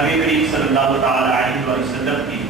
نبی کریم صلی اللہ تعالی علیہ وسلم کی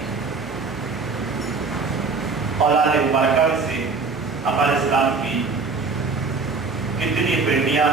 اولاد مبارکہ سے آقا علیہ السلام کی کتنی بیٹیاں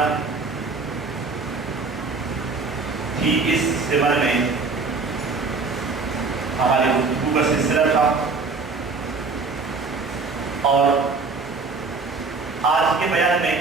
تھی، اس سمر میں ہمارے گفتگو کا سلسلہ تھا، اور آج کے بیان میں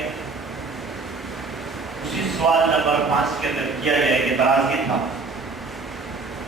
اسی سوال نمبر 5 کے اندر کیا گیا ہے کہ اعتراض یہ تھا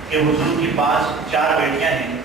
کہ حضور کی 4 بیٹیاں ہیں،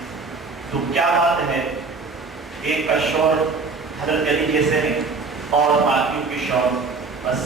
تو کیا بات ہے ایک کا شوہر حضرت علی جیسے ہیں اور باقیوں کے شوہر بس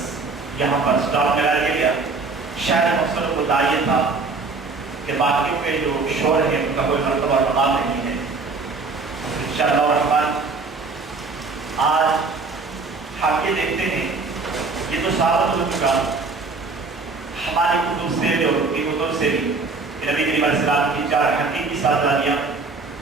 یہاں پر سٹاپ لگا دیا گیا؟ شاید مقصد کو یہ تھا کہ باقیوں کے جو شوہر ہیں ان کا کوئی مرتبہ اور مقام نہیں ہے۔ انشاءاللہ الرحمن آج حاکے دیکھتے ہیں، یہ تو ثابت ہو چکا ہماری کتب سے بھی اور ان کی کتب سے بھی کہ نبی کریم علیہ السلام کی 4 حقیقی شہزادیاں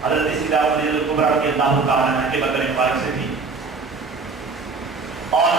حضرت سیدہ خدیجہ الکبریٰ رضی اللہ تعالیٰ عنہا کے بدن مبارک سے تھی، اور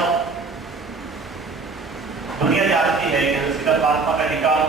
دنیا جانتی ہے کہ حضرت سیدہ فاطمہ کا نکاح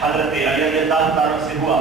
حضرت علی رضی اللہ تعالیٰ سے ہوا،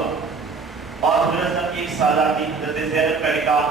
اور حضرت کی ایک شہزادی حضرت زینب کا نکاح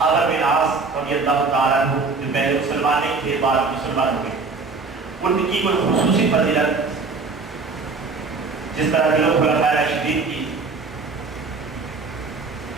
عمرو بن عاص رضی اللہ تعالیٰ عنہ جو پہلے مسلمان نہیں تھے بعد مسلمان ہوئے، ان کی کوئی خصوصی فضیلت جس طرح دلوں خلفائے راشدین کی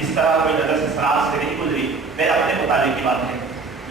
اس طرح کوئی نظر سے سراغ سے نہیں گزری، میرے اپنے مطالعے کی بات ہے،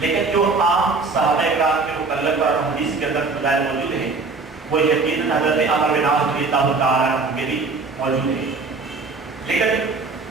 لیکن جو عام صحابہ کرام کے متعلق اور حدیث کے اندر فضائل موجود ہیں وہ یقیناً حضرت عمرو بن عاص رضی اللہ تعالیٰ عنہ کے بھی موجود ہیں، لیکن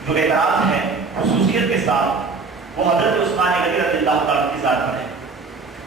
جو اعتراض ہے خصوصیت کے ساتھ وہ حضرت عثمان غنی رضی اللہ تعالیٰ کی ذات پر ہے،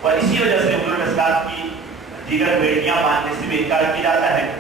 اور اسی وجہ سے حضور علیہ السلام کی دیگر بیٹیاں ماننے سے بھی انکار کیا جاتا ہے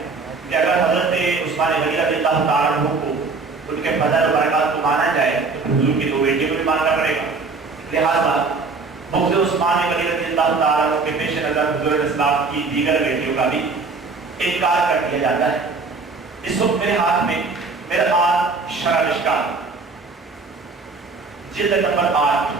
کہ اگر حضرت عثمان غنی رضی اللہ تعالیٰ عنہ کو ان کے فضائل و برکات کو مانا جائے تو حضور کی 2 بیٹیوں کو بھی ماننا پڑے گا، لہٰذا بغض عثمان غنی رضی اللہ تعالیٰ عنہ کے پیش نظر حضور علیہ السلام کی دیگر بیٹیوں کا بھی انکار کر دیا جاتا ہے۔ اس وقت میرے ہاتھ میں میرا شرح الاشکال جلد نمبر 8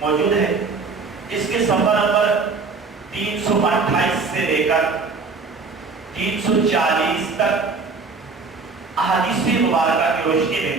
موجود ہے، اس کے صفحہ نمبر 328 سے لے کر 340 تک احادیث مبارکہ کی روشنی میں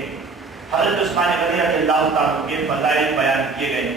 حضرت عثمان غنی رضی اللہ تعالیٰ کے فضائل بیان کیے گئے۔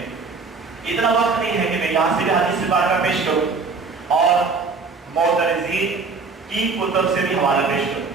اتنا وقت نہیں ہے کہ میں یہاں سے بھی حدیث مبارکہ پیش کروں اور معترضین کی کتب سے بھی حوالہ پیش کروں۔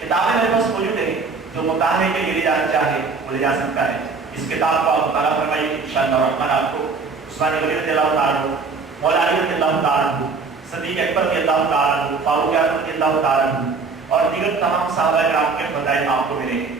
کتابیں میرے پاس موجود ہیں، جو مطالعے کے لیے لے جانا چاہے وہ لے جا سکتا ہے۔ اس کتاب کو آپ مطالعہ فرمائیے، انشاءاللہ الرحمن آپ کو عثمان غنی رضی اللہ تعالیٰ عنہ، مولا علی رضی اللہ تعالیٰ عنہ، صدیق اکبر رضی اللہ تعالیٰ عنہ، فاروق اعظم رضی اللہ تعالیٰ عنہ اور دیگر تمام صحابہ کرام کے فضائل آپ کو ملیں گے۔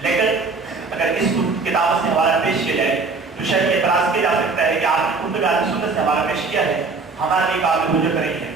لیکن اگر اس کتاب سے حوالہ پیش کیا جائے تو شاید اعتراض کیا جا سکتا ہے کہ آپ نے خود اہل سنت سے حوالہ پیش کیا ہے، ہمارے لیے قابل حجت نہیں ہے،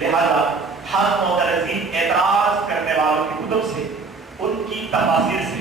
لہذا ہم معترضین اعتراض کرنے والوں کی کتب سے ان کی تفاسیر سے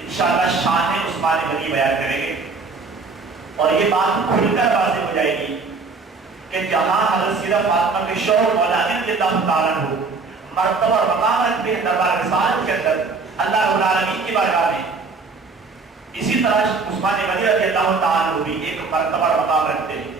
انشاءاللہ شان عثمان غنی بیان کریں گے، اور یہ بات کھل کر واضح ہو جائے گی کہ جہاں حضرت سیدہ فاطمہ کے شوہر مولا علی رضی اللہ تعالیٰ عنہ مرتبہ اور مقام رکھتے ہیں دربار رسالت کے اندر اللہ رب العالمین کی بارگاہ میں، اسی طرح عثمان غنی رضی اللہ تعالیٰ عنہ بھی ایک مرتبہ اور مقام رکھتے ہیں۔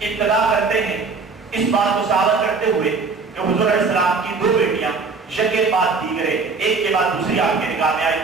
ابتدا کرتے ہیں اس بات کو ثابت کرتے ہوئے کہ حضور علیہ السلام کی 2 بیٹیاں یک کے بعد دیگرے ایک کے بعد دوسری آپ کے نگاہ میں آئی۔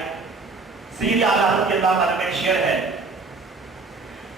سید اعلیٰ رضی اللہ تعالیٰ کا شعر ہے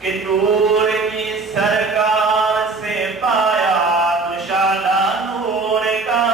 کہ نور کی سرکار سے پایا دشالہ نور کا،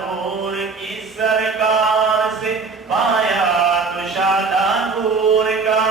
نور کی سرکار سے پایا دشالہ نور کا،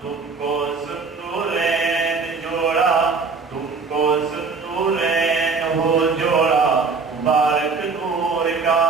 تم کو ذوالنورین جوڑا، تم کو ذوالنورین ہو جوڑا مبارک نور کا،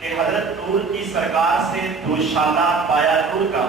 کہ حضرت نور کی سرکار سے دوشالہ پایا نور کا،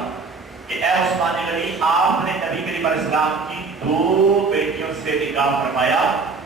کہ اے عثمان غنی آپ نے نبی کریم علیہ السلام کی 2 بیٹیوں سے نکاح فرمایا،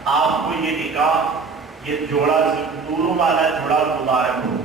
آپ کو یہ نکاح یہ جوڑا نوروں والا جوڑا مبارک ہو۔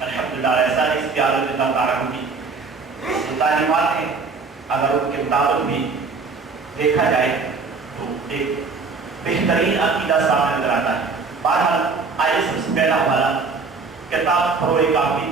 الحمدللہ ایسا اس کی عالم اللہ تعالیٰ کی تعلیمات ہیں، اگر ان کے مطابق بھی دیکھا جائے تو ایک بہترین عقیدہ سامنے نظر آتا ہے۔ بہرحال آئیے سب سے پہلا حوالہ کتاب فروع کافی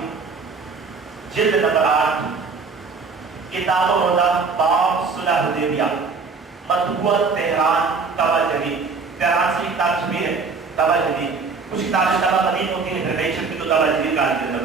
جلد نمبر 8 کتاب روضہ باب صلح حدیبیہ مطبوعہ تہران طبع جدید، تہران سے کتاب چھپی ہے طبع جدید، کچھ کتابیں طبع قدیم ہوتی ہیں، پھر نئی چھپتی تو طبع جدید کال کے اندر.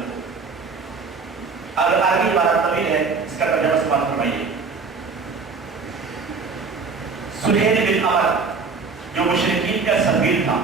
اگر عربی عبارت طویل ہے، اس کا ترجمہ سماعت فرمائیے. سہیل بن عمر جو مشرکین کا سفیر تھا،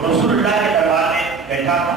رسول اللہ کے دربار میں بیٹھا تھا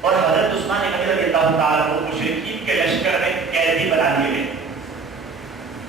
اور حضرت عثمان غنی رضی اللہ تعالیٰ کو مشرکین کے لشکر میں قیدی بنا لیے گئے.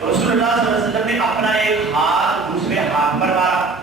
رسول اللہ صلی اللہ علیہ وسلم نے اپنا ایک ہاتھ دوسرے ہاتھ پر مارا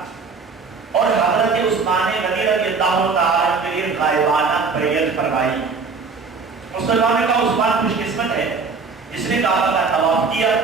اور حضرت عثمان غنی رضی اللہ تعالیٰ کے لیے غائبانہ بیعت فرمائی. مسلمانوں نے کہا عثمان خوش قسمت ہے جس نے کعبہ کا طواف کیا،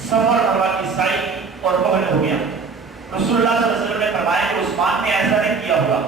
سفر مروہ کی سعی اور مہر ہو گیا. رسول اللہ صلی اللہ علیہ وسلم نے فرمایا کہ عثمان نے ایسا نہیں کیا ہوگا.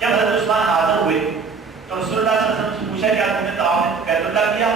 جب حضرت عثمان حاضر ہوئے تو رسول اللہ صلی اللہ علیہ وسلم سے پوچھا کہ آپ نے طواف بیت اللہ کیا؟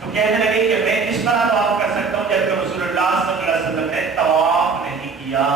تو کہنے لگے کہ میں کس طرح طواف کر سکتا ہوں جبکہ رسول اللہ صلی اللہ علیہ وسلم نے طواف نہیں کیا.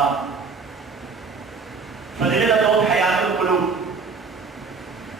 فضیلت دوت حیات القلوب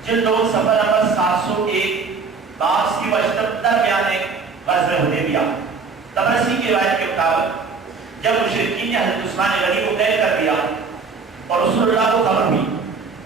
جلد 2 صفحہ نمبر 701 باب کی وجتر بیان غزوہ حدیبیہ. طبرسی کی روایت کے مطابق جب مشرکین نے حضرت عثمان غنی کو قید کر دیا اور رسول اللہ کو خبر ہوئی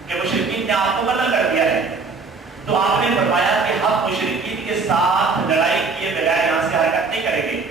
کہ مشرکین نے آپ کو قتل کر دیا ہے، تو آپ نے فرمایا کہ ہم مشرکین کے ساتھ لڑائی کیے بغیر یہاں سے حرکت نہیں کریں گے.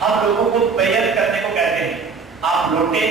ہم لوگوں کو بیعت کرنے کو کہتے ہیں. آپ لوٹے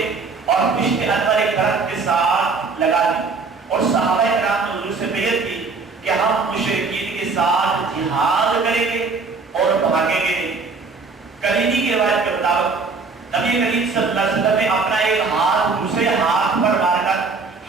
اور پشت انور ایک درخت کے ساتھ لگا دی اور صحابہ کرام نے حضور سے بیعت کی کہ ہم مشرکین کے ساتھ جہاد کریں گے اور بھاگیں گے نہیں. کلینی کی روایت کے مطابق نبی کریم صلی اللہ علیہ وسلم نے اپنا ایک ہاتھ دوسرے ہاتھ پر مار کر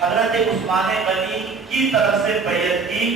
حضرت عثمان غنی کی طرف سے بیعت کی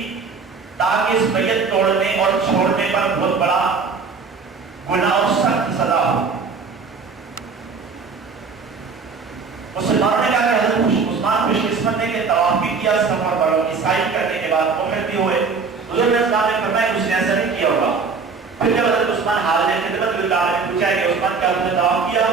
تاکہ اس بیعت توڑنے اور چھوڑنے پر بہت بڑا گناہ اور سخت سزا ہو. مسلمانوں نے کہا کہ حضرت عثمان خوش قسمت نے کہ طواف بھی کیا، سفر بروں کی سعی کرنے کے بعد مہر بھی ہوئے. حضور نے اسلام نے فرمایا کہ اس نے ایسا نہیں کیا ہوگا. پھر جب حضرت عثمان حاضر خدمت میں اللہ نے پوچھا کہ عثمان کیا تم نے طواف کیا؟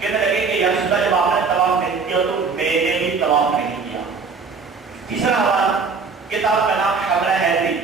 کہنے لگے کہ یا رسول اللہ جب آپ نے طواف نہیں کیا تو میں نے بھی طواف نہیں کیا. تیسرا حوالہ کتاب کا نام حملہ حیدری،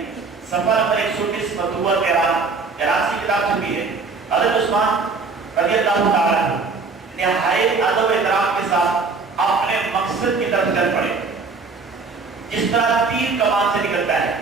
صفحہ نمبر 130 مطبوعہ عراق کی کتاب چھپی ہے. حضرت عثمان رضی اللہ تعالیٰ عنہ نہایت ادب و احترام کے ساتھ اپنے مقصد کی طرف چل پڑے. جس طرح تیر کمان سے نکلتا ہے،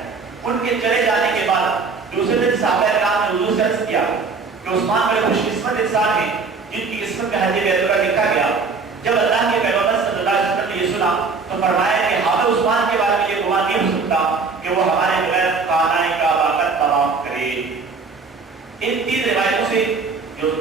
ان کے چلے جانے کے بعد دوسرے دن صحابہ کرام نے حضور سے عرض کیا کہ عثمان بڑے خوش قسمت انسان ہیں جن کی قسمت میں حدیث بیت اللہ لکھا گیا. جب اللہ کے پیغمبر صلی اللہ علیہ وسلم نے یہ سنا تو فرمایا کہ ہم عثمان کے بارے میں یہ گمان نہیں ہو سکتا کہ وہ ہمارے بغیر خانہ کعبہ کا طواف کرے. ان 3 روایتوں سے جو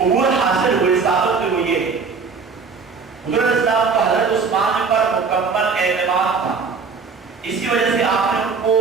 امور حاصل ہوئے ثابت ہوئے وہ یہ حضور اسلام کا حضرت عثمان پر مکمل اعتماد تھا. اسی وجہ سے آپ نے ان کو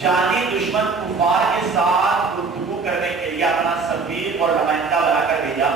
جانی دشمن کفار کے ساتھ گفتگو کرنے کے لیے اپنا سفیر اور نمائندہ بنا کر بھیجا.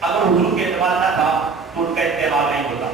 اگر حضور کے اعتماد نہ تھا تو ان کا اتحاد نہیں ہوتا.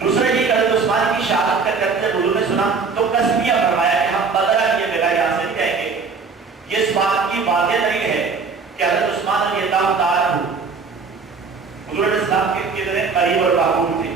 دوسرا یہ حضرت عثمان کی شہادت کا جب حضور نے سنا تو قسمیہ فرمایا کہ ہم بدلہ کیے بغیر یہاں سے نہیں جائیں گے. یہ اس بات کی واضح دلیل ہے کہ حضرت عثمان رضی اللہ تعالیٰ عنہ حضور علیہ السلام کے ذریعے قریب اور محبوب تھے.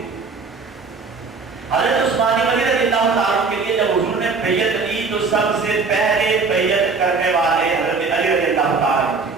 حضرت عثمان غنی رضی اللہ تعالیٰ کے لیے جب حضور نے بیعت لی تو سب سے پہلے بیعت کرنے والے حضرت علی رضی اللہ تعالیٰ تھے.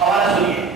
حوالہ سنیے،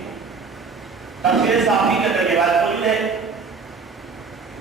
تفسیر صافی کے اندر یہ بات موجود ہے،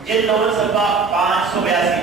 جلد 9 صفحہ 582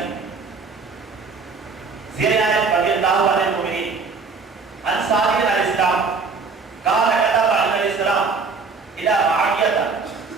زیر آیت رضی اللہ عنہ المؤمنین عن صادق علیہ السلام قال كتب علیہ السلام الى معاویہ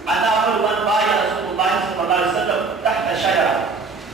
ان اول من بايع رسول اللہ صلی اللہ علیہ وسلم تحت شجرہ.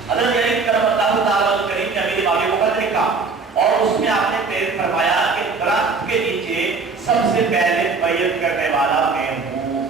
حضرت علی کرم اللہ تعالیٰ عنہ کریم نے میری معاویہ کو خط لکھا اور اس میں آپ نے پیر فرمایا کہ درخت کے نیچے سب سے پہلے بیعت کرنے والا میں ہوں.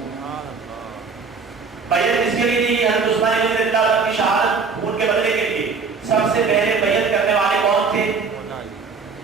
بیعت اس کے لیے نہیں، حضرت عثمان رضی اللہ عنہ کی شہادت خون کے بدلے کے لیے. سب سے پہلے بیعت کرنے والے کون تھے؟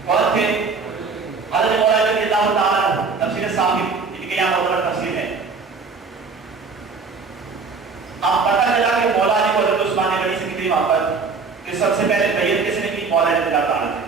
کون تھے؟ حضرت مولا علی رضی اللہ تعالیٰ عنہ. تفسیر صافی ان کے یہاں بہت تفسیر ہے. اب پتہ چلا کہ مولا علی کو حضرت عثمان غنی سے کتنی محبت کہ سب سے پہلے بیعت کس نے کی؟ مولا علی رضی اللہ تعالیٰ نے.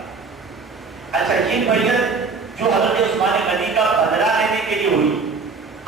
اچھا، یہ بیعت جو حضرت عثمان غنی کا بدلہ لینے کے لیے ہوئی،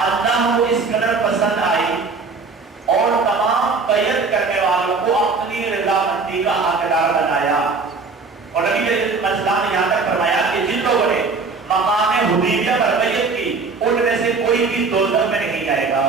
اللہ کو اس قدر پسند آئی اور تمام بیعت کرنے والوں کو اپنی رضامندی کا حقدار بنایا. اور نبی علیہ السلام نے یہاں تک فرمایا کہ جن لوگوں نے مقام حدیبیہ پر بیعت کی ان میں سے کوئی بھی دوزخ میں نہیں جائے گا.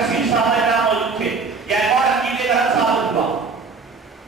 کثیر صحابہ کرام موجود تھے. یا ایک اور عقیدے کا ثابت ہوا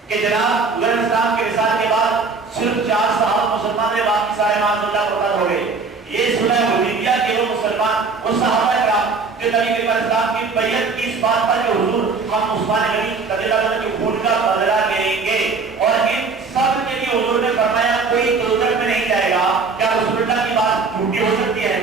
کہ جناب حضور اسلام کے وصال کے بعد صرف 4 صحابہ مسلمان رہے، باقی سارے معاذ اللہ مرتد ہو گئے. یہ صلح حدیبیہ کے وہ مسلمان، وہ صحابہ کرام جو نبی کریم علیہ السلام کی بیعت کی اس بات پر کہ حضور ہم عثمان غنی رضی اللہ عنہ کے خون کا بدلہ لیں گے، اور ان سب کے لیے حضور نے فرمایا کوئی دوزخ میں نہیں جائے گا. کیا رسول اللہ کی بات جھوٹی ہو سکتی ہے؟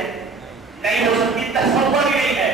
نہیں ہو سکتی، تصور ہی نہیں ہے.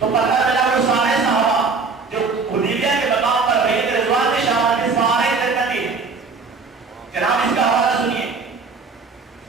تو پتہ چلا وہ سارے صحابہ جو حدیبیہ کے مقام پر بیعت رضوان میں شامل تھے سارے جنتی ہیں. جناب اس کا حوالہ سنیے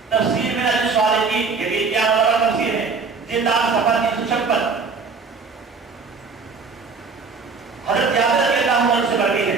تفسیر میں نجم صالحین، یہ بھی کیا بڑا تفسیر ہے، جلد 8 صفحہ 356. حضرت جابر رضی اللہ عنہ سے مروی ہے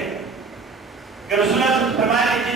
کہ رسول اللہ نے فرمایا کہ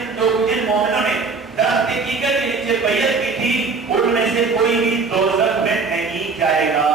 جن مومنوں نے درخت عقیقہ کے نیچے بیعت کی تھی ان میں سے کوئی بھی دوزخ میں نہیں جائے گا.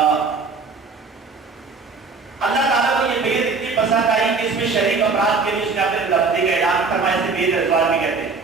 اللہ تعالیٰ کو یہ بیعت اتنی پسند آئی کہ اس میں شریک افراد کے لیے اس نے اپنے لفظی کا اعلان فرمایا، اسے بیعت رضوان بھی کہتے ہیں.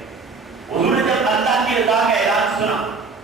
حضور نے جب اللہ کی رضا کا اعلان سنا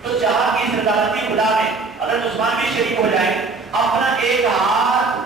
تو چاہا کہ اس رضامندی خدا میں اگر عثمان بھی شریک ہو جائے، اپنا ایک ہاتھ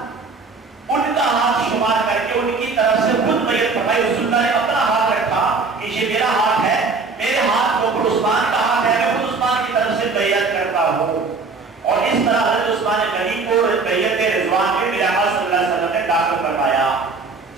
ان کا ہاتھ شمار کر کے ان کی طرف سے خود بیعت فرمائی. رسول اللہ نے اپنا ہاتھ رکھا کہ یہ میرا ہاتھ ہے، میرے ہاتھ کے اوپر عثمان کا ہاتھ ہے، میں خود عثمان کی طرف سے بیعت کرتا ہوں. اور اس طرح حضرت عثمان غنی کو بیعت رضوان میں میرے آقا صلی اللہ علیہ وسلم نے داخل فرمایا.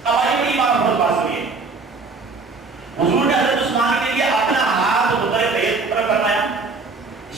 اب آئیے بڑی بات بات سنیے، حضور نے حضرت عثمان کے لیے اپنا ہاتھ مطلب بیعت پر فرمایا.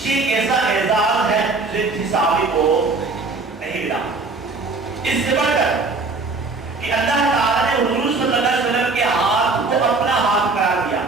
یہ ایک ایسا اعزاز ہے جسے کسی صحابی کو نہیں ملا. اس سے بڑھ کر کہ اللہ تعالیٰ نے حضور صلی اللہ علیہ وسلم کے ہاتھ کو اپنا ہاتھ قرار دیا.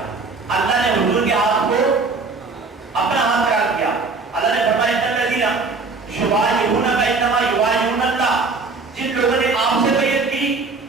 اللہ نے حضور کے ہاتھ کو اپنا ہاتھ قرار دیا. اللہ نے فرمایا ان الذین یبایعونک انما یبایعون اللہ، جن لوگوں نے آپ سے بیعت کی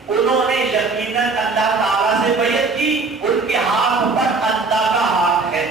انہوں نے یقیناً اللہ تعالیٰ سے بیعت کی، ان کے ہاتھ پر اللہ کا ہاتھ ہے.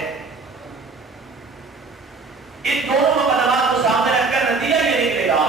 ان دونوں مقدمات کو سامنے رکھ کر نتیجہ یہ نکلے گا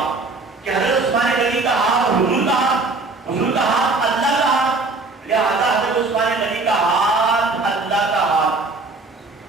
کہ حضرت عثمان غنی کا ہاتھ حضور کا ہاتھ، حضور کا ہاتھ اللہ کا ہاتھ، لہذا حضرت عثمان غنی کا ہاتھ اللہ کا ہاتھ.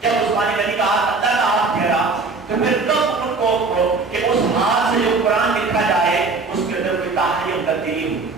جب عثمان غنی کا ہاتھ اللہ کا ہاتھ ٹھہرا تو پھر کب ان کو کہ اس ہاتھ سے جو قرآن لکھا جائے اس کے اندر کوئی تحریف تبدیلی ہوئی.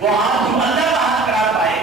وہ ہاتھ جو اللہ کا ہاتھ قرار پائے،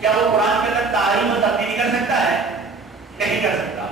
کیا وہ قرآن کے اندر تحریف و تبدیلی کر سکتا ہے؟ نہیں کر سکتا.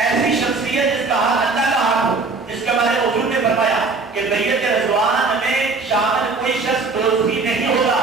ایسی شخصیت جس کا ہاتھ اللہ کا ہاتھ ہو، جس کے بارے میں حضور نے فرمایا کہ بیعت رضوان میں شامل کوئی شخص دوزخی نہیں ہوگا.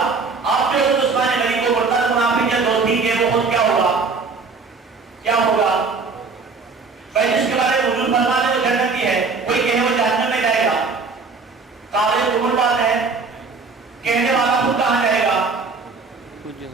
آپ جو عثمان غنی کو مرتد منافق یا دوزخی کے وہ خود کیا ہوگا؟ کیا ہوگا؟ بھائی جس کے بارے میں حضور فرماتے وہ جنتی ہے، کوئی کہے وہ جہنم میں جائے گا، قابل قبول بات ہے. کہنے والا خود کہاں جائے گا؟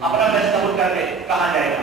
اپنا فیصلہ خود کر لے کہاں جائے گا.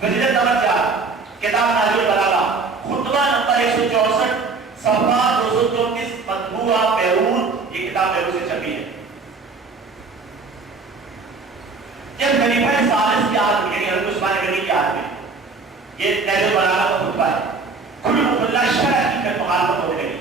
فضیلت نمبر 4 کتاب نہج البلاغہ، خطبہ نمبر 164 صفحہ 234 مطبوعہ بیروت، یہ کتاب بیروت سے چھپی ہے. جب خلیفہ ثالث کی عہد میں، یعنی حضرت عثمان غنی کی عہد میں، یہ نہج البلاغہ کا خطبہ ہے، کل محلہ شرع کی مخالفت ہونے لگی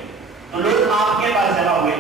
تو لوگ آپ کے پاس جمع ہوئے،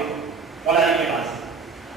مولانا کے پاس،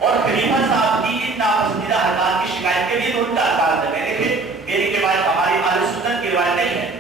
اور خلیفہ صاحب کی ان ناپسندیدہ حرکات کی شکایت کے لیے ان کا انداز ہے. دیکھیں میری روایت ہماری اہل سنت کی روایت نہیں ہے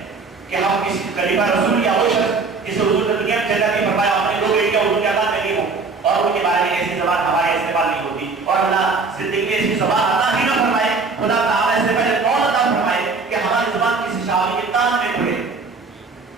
کہ ہم کسی خلیفہ رسول یا وہ شخص جسے حضور نے دنیا میں جنت کی فرمایا اپنے 2 بیٹیاں حضور کے عطا کری ہوں اور ان کے بارے میں ایسی زبان ہمارے استعمال نہیں ہوتی، اور اللہ زندگی میں ایسی زبان عطا ہی نہ فرمائے. خدا تعالیٰ اس سے پہلے کون عطا فرمائے کہ ہماری زبان کسی صحابی کے تان میں پڑے.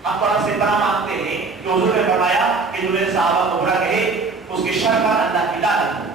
ہم قرآن سے بڑا مانگتے ہیں کہ حضور نے فرمایا کہ جو صحابہ کو برا کہے اس کے شر پر اللہ کی لعنت ہو.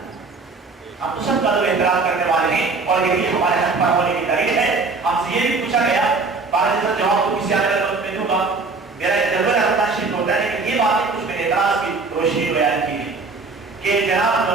ہم تو سب قدر احترام کرنے والے ہیں اور یہی ہمارے حق پر ہونے کی دلیل ہے. ہم سے یہ بھی پوچھا گیا، بارہ جیسا جواب کو کسی آنے وقت میں دوں گا، میرا جذبہ رہتا شریف ہوتا ہے کہ یہ باتیں کچھ میں نے اعتراض کی روشنی بیان کی ہے کہ جناب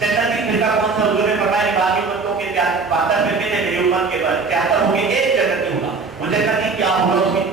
جنتی فرقہ کون سا؟ حضور نے فرمایا کہ باقی امتوں کے 72 فرقے تھے، میری امت کے 73 ہوں گے، ایک جنتی ہوگا. وہ جنتی کیا ہوگا، اس کی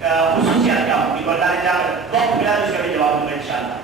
خصوصیات کیا ہوگی، بردانے جا کر وقت ملا تو اس کا بھی جواب دوں گا انشاءاللہ.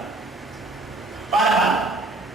بہرحال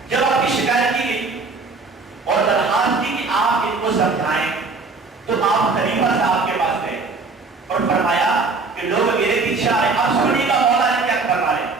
جب آپ کی شکایت کی گئی اور درخواست کی کہ آپ ان کو سمجھائیں تو آپ خلیفہ صاحب کے پاس گئے اور فرمایا کہ لوگ میرے پیچھے آ رہے ہیں. اب سنیے گا مولا نے کیا فرما رہے ہیں.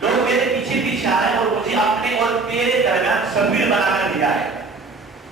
لوگ میرے پیچھے آ رہے ہیں اور مجھے اپنے اور تیرے درمیان سفیر بنا کر بھیجا ہے.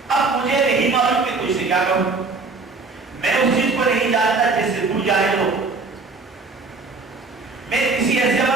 اب مجھے نہیں معلوم کہ تجھ سے کیا کہوں. میں اس چیز کو نہیں جانتا جس سے تو جاہل ہو. میں کسی ایسے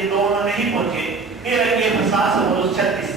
یہ دونوں نہیں پہنچے. میرے یہ فساد سے وہ 36.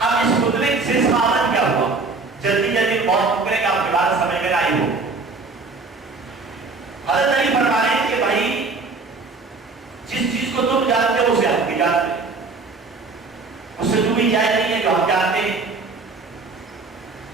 اب اس خطبے سے سوال کیا ہوا؟ جلدی جلدی بہت مکرے کا آپ کی بات سمجھ میں آئی ہو. حضرت علی فرما رہے ہیں کہ بھائی جس چیز کو تم جانتے ہو اسے ہم بھی جانتے ہیں, اس سے تمہیں جائز نہیں ہے جو ہم جانتے ہیں.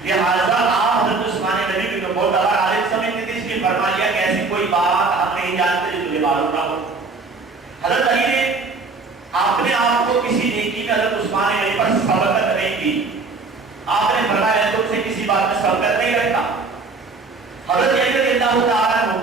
لہٰذا آپ حضرت عثمان غنی کی تو بہت بڑا عالم سمجھتے تھے, اس لیے فرما لیا کہ ایسی کوئی بات ہم نہیں جانتے جو تجھے معلوم نہ ہو. حضرت علی نے اپنے آپ کو کسی نیکی میں حضرت عثمان غنی پر سبقت نہیں کی. آپ نے فرمایا تم سے کسی بات میں سبقت نہیں رکھتا. حضرت علی رضی اللہ تعالیٰ عنہ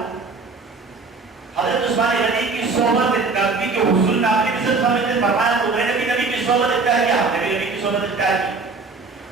حضرت عثمان غنی کی صحبت نبی کے حصول میں آپ نے بھی سمجھتے فرمایا تمہیں نبی کی صحبت اختیار کیا, ہم نے بھی نبی کی صحبت اختیار کی.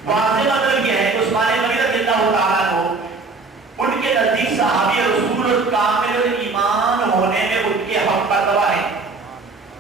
واضح مطلب یہ ہے کہ عثمان غنی رضی اللہ تعالیٰ عنہ ان کے نزدیک صحابی رسول اور کامل ایمان ہونے میں ان کے حق کا گواہ ہے,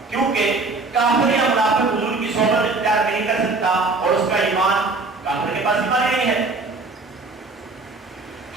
کیونکہ کافر یا منافق حضور کی صحبت اختیار نہیں کر سکتا اور اس کا ایمان کافر کے پاس ایمان نہیں ہے.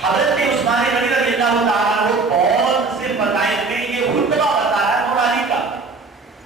حضرت عثمان غنی رضی اللہ تعالیٰ عنہ بہت سے فضائل میں یہ خطبہ بتا رہا ہے مولا علی کا.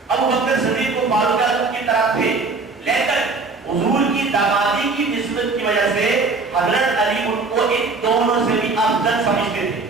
ابو بکر صدیق کو فاروق اعظم کی طرف تھے, لیکن حضور کی دامادی کی نسبت کی وجہ سے حضرت علی ان کو ایک دونوں سے بھی افضل سمجھتے تھے.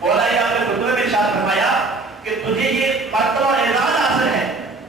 مولا علی آپ نے خطبے میں ارشاد فرمایا کہ تجھے یہ مرتبہ اور اعزاز حاصل ہے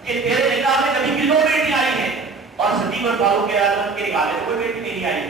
کہ تیرے نکاح میں نبی کی 2 بیٹیاں آئی ہیں اور صدیق اور فاروق اعظم کے نکاح میں کوئی بیٹی نہیں آئی.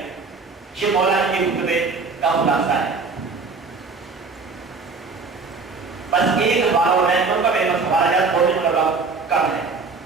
یہ مولا علی کے خطبے کا خلاصہ ہے. بس ایک بار اور میں کا میرے پاس سوال ہے, بہت مطلب کم ہے.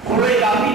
فروع کافی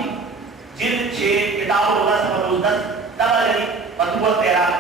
جلد 6 کتاب الہدیٰ صفحہ 10 طبری مطبوع 13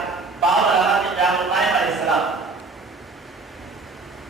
باب علامات قیام القائم علیہ السلام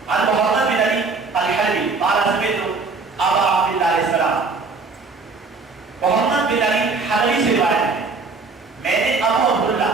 عن محمد بن علی الحلبی قال سمعت ابا عبد اللہ علیہ السلام. محمد بن علی حلبی سے روایت ہے, میں نے ابو عبداللہ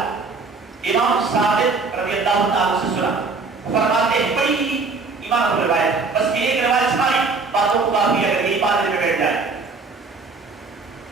امام ثابت رضی اللہ تعالیٰ سے سنا. فرماتے ہیں بڑی امام ابو روایت ہے, بس یہ ایک روایت ساری باتوں کو کافی اگر یہی بات میں بیٹھ جائے.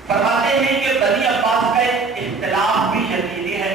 فرماتے ہیں کہ بنی عباس کا ایک اختلاف بھی یقینی ہے,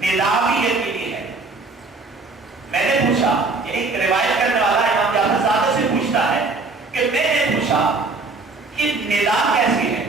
ندا بھی یقینی ہے. میں نے پوچھا, ایک روایت کرنے والا امام جعفر صادق سے پوچھتا ہے کہ میں نے پوچھا کہ ندا کیسی ہے,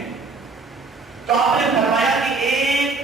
تو آپ نے فرمایا کہ ایک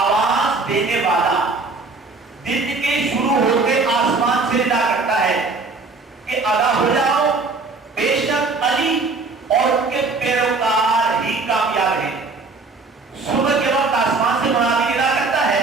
آواز دینے والا دن کے شروع ہوتے آسمان سے ندا کرتا ہے کہ ادا ہو جاؤ, بے شک علی اور ان کے پیروکار ہی کامیاب ہیں. صبح کے وقت آسمان سے منادی ندا کرتا ہے,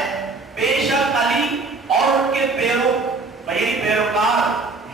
بے شک علی اور ان کے پیروکار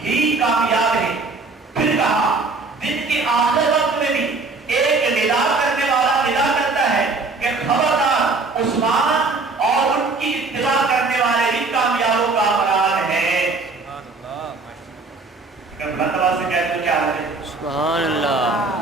ہی کامیاب ہیں. پھر کہا دن کے آخر وقت میں بھی ایک ندا کرنے والا ندا کرتا ہے کہ خبردار عثمان اور ان کی اتباع کرنے والے ہی کامیابوں کا مراد ہے. مرتبہ سے کہتے تو کیا ہے, سبحان اللہ.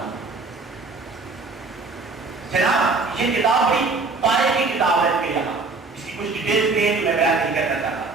جناب یہ کتاب بڑی پائے کی کتاب ہے کہ یہاں اس کی کچھ ڈیٹیلز بھی ہیں جو میں بیان نہیں کرنا چاہتا,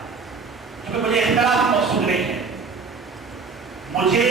کیونکہ مجھے اختلاف مقصود نہیں ہے. مجھے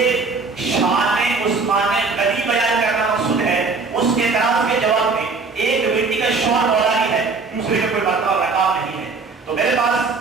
شان عثمان غنی بیان کرنا مقصود ہے. اس کے اعتراض کے جواب میں ایک بیٹی کا شوہر مولا ہے, دوسرے کا کوئی بات اور رقاب نہیں ہے. تو میرے پاس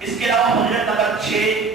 اس کے علاوہ حجت نمبر 6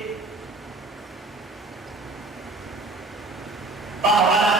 باحوالہ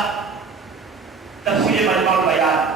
تفسیر مجموع البیان,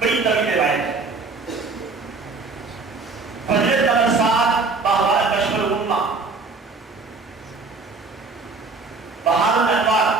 بڑی طویل روایت ہے. حجت نمبر 7 باحوالہ کشف الامہ, بہار الانوار.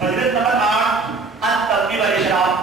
حجت نمبر 8 الترتیب والاشراف.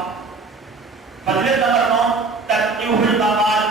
حجت نمبر 9 تنقیح البابان.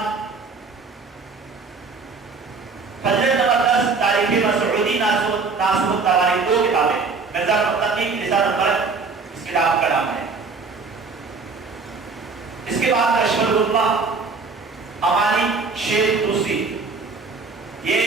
حجت نمبر 10 تاریخ مسعودی ناصر التواری. 2 کتابیں. مرزا متقی نثار الفرق اس کتاب کا نام ہے. اس کے بعد کشف الامہ امانی شیخ توسی. یہ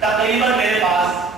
تقریباً میرے پاس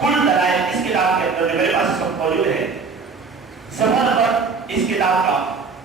کل دلائل اس کتاب کے اندر میرے پاس سب موجود ہے. صفحہ نمبر اس کتاب کا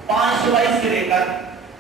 522 سے لے کر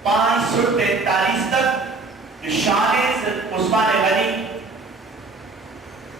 543 تک جو شان عثمان غنی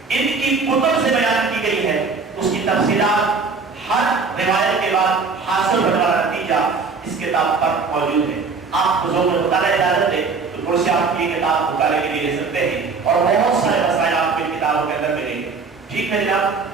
ان کی کتب سے بیان کی گئی ہے, اس کی تفصیلات ہر روایت کے بعد حاصل ہونے والا نتیجہ اس کتاب پر موجود ہے. آپ کو ذوق مطالعہ اجازت ہے تو تھوڑی سی آپ کی کتاب مطالعے کے لیے لے سکتے ہیں, اور بہت سارے مسائل آپ کی کتابوں کے اندر ملیں گے. ٹھیک ہے جناب.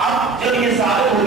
اب جب یہ ثابت ہو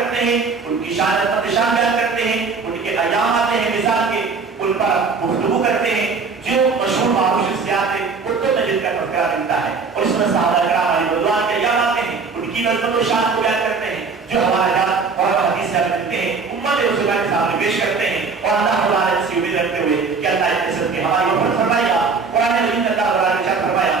ان پر گفتگو کرتے ہیں جو مشہور معروف شخصیات ہیں ان میں جن کا تذکرہ ملتا ہے اور اس میں صحابہ کرام علیہ رضوان کے ایام آتے ہیں ان کی عظمت و شان کو بیان کرتے ہیں جو ہمارے جات اور حدیث سے ملتے ہیں امت رسولہ کے سامنے پیش کرتے ہیں اور اللہ تعالیٰ سے امید رکھتے ہوئے کہ اللہ اس قسم کے ہماری اوپر فرمائے گا قرآن مجید میں اللہ تعالیٰ نے فرمایا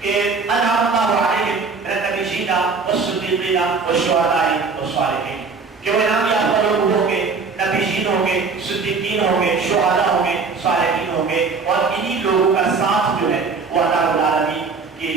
کہ انعم اللہ علیہم من النبیین والصدیقین والشہداء والصالحین کہ وہ انعام یافتہ لوگ ہوں گے نبیین ہوں گے صدیقین ہوں گے شہداء ہوں گے صالحین ہوں گے اور انہی لوگوں کا ساتھ جو ہے وہ اللہ رب العالمین کی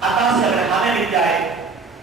عطا سے اگر ہمیں مل جائے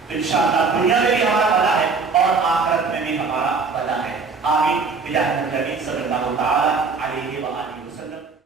تو انشاءاللہ دنیا میں بھی ہمارا بھلا ہے اور آخرت میں بھی ہمارا بھلا ہے آمین بجاہ النبی صلی اللہ تعالی